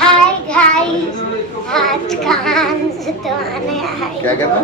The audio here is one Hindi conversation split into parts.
हाय गाइस, आज कान छिदवाने आए। क्या करना?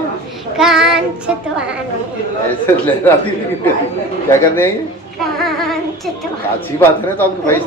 कान छिदवाने। ऐसे लहराती क्या करने आई? कान छिदवाने। अच्छी बात है तो आपकी भाई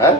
है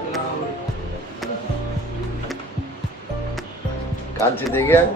कान छिदेंगे हैं?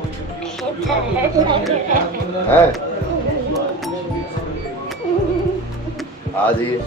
आ जाइए।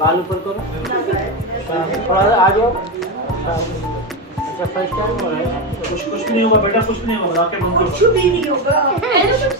बाल ऊपर करो, थोड़ा सा आ जाओ। अच्छा फर्स्ट टाइम हो रहा है। कुछ नहीं होगा बेटा, कुछ नहीं होगा, आके बंद करो। कुछ भी नहीं होगा, कुछ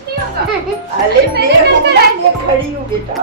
नहीं होगा। अरे मैं खड़ी हूँ बेटा,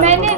मैंने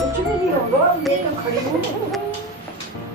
कुछ भी नहीं होगा, मैं तो खड़ी हूँ,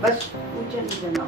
बस ऊंचा नहीं जाना।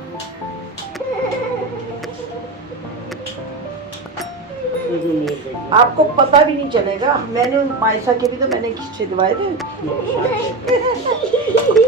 आपको पता भी नहीं चलेगा। मैंने मायसा के भी तो मैंने छिदवाए थे।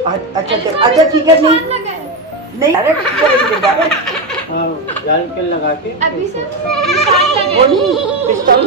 अच्छा अच्छा ठीक है। नहीं अरे जाल के लगा के अभी से पिस्तौल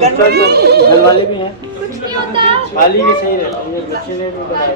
गन वाले भी हैं, कुछ नहीं होता, खाली भी सही रहता है। बच्चे ने भी बताया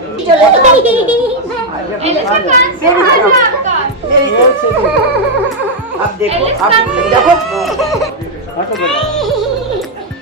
आप देखो, आप देखो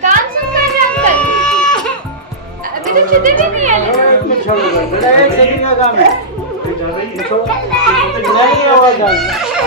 कान सुन कर रहे अंकल, अभी तो छिदे भी नहीं है। छोड़ो बेटा, एक सेकंड का काम है। नहीं होगा जान,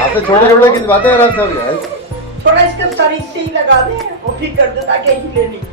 आपसे छोटे छोटे की बातें हैं सब यार। थोड़ा इसका सारी से ही लगा दे और ठीक कर दे ताकि हिले नहीं।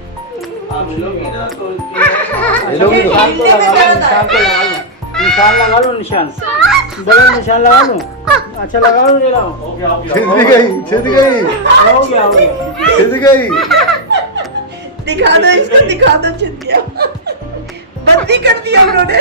निशान लगा लो, निशान बड़ा निशान लगा लो। अच्छा लगा लो, ले लाओ। छिद गई हो गया छिद गई। दिखा दो इसको, दिखा दो, छिद गया। बंदी कर दिया उन्होंने।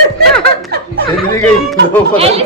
छिद भी गई तो पता नहीं।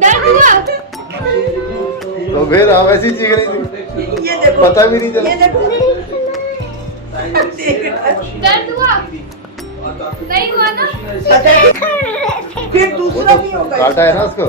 डर हुआ तो फिर आप ऐसी चीज नहीं ये देखो, पता भी नहीं चला। ये देखो दर्द हुआ नहीं हुआ ना? फिर दूसरा भी होगा। काटा है ना उसको?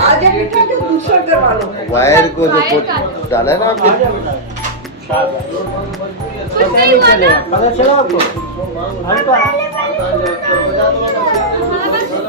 आगे बेटा जो दूसरा करवा लो। वायर को जो डाला है ना आपने, कुछ नहीं हुआ ना? पता चला आपको?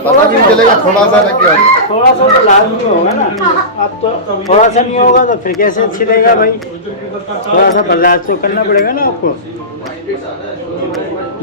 पता नहीं चलेगा, थोड़ा सा लग गया। थोड़ा सा तो लाजमी होगा ना। अब तो थोड़ा सा नहीं होगा तो फिर कैसे छिलेगा भाई? थोड़ा सा बर्दाश्त तो करना पड़ेगा ना आपको।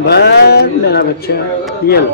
बस मेरा बच्चा, ये लो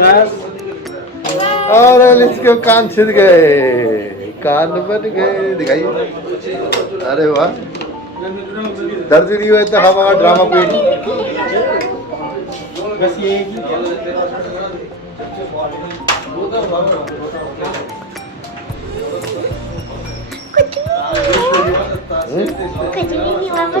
बस। और इसके कान छिद गए, कान बन गए। दिखाइए, अरे वाह, दर्द नहीं हुआ इतना हवा ड्रामा क्वीन। बस ये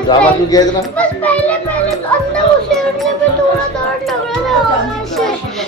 ड्रामा क्यों किया इतना? बस पहले तो अंदर घुसेड़ने पे थोड़ा डर लग रहा था,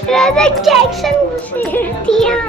वैसे जैक्सन घुसेड़तियां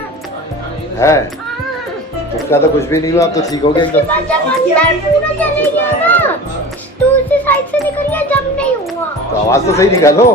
है। उसका तो कुछ भी नहीं हुआ, आप तो ठीक हो गए एकदम। जब अंदर पूरा चले गया ना, दूसरी साइड से निकल गया, जब नहीं हुआ। तो आवाज तो सही निकालो।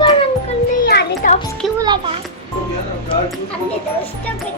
पर अंकल ने याद है टॉप्स क्यों लगा? अपने दोस्तों पे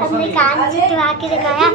अपने कान छिदवा के दिखाया।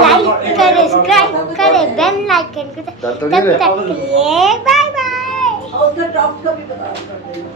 लाइक करे, सब्सक्राइब करे, बेल आइकन को तब तक के लिए बाय बाय। और उधर टॉप का भी बता कर देना।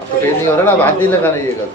अब तो नहीं हो रहा ना, हाथ नहीं लगाना ये कर।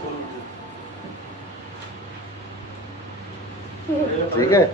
ठीक है।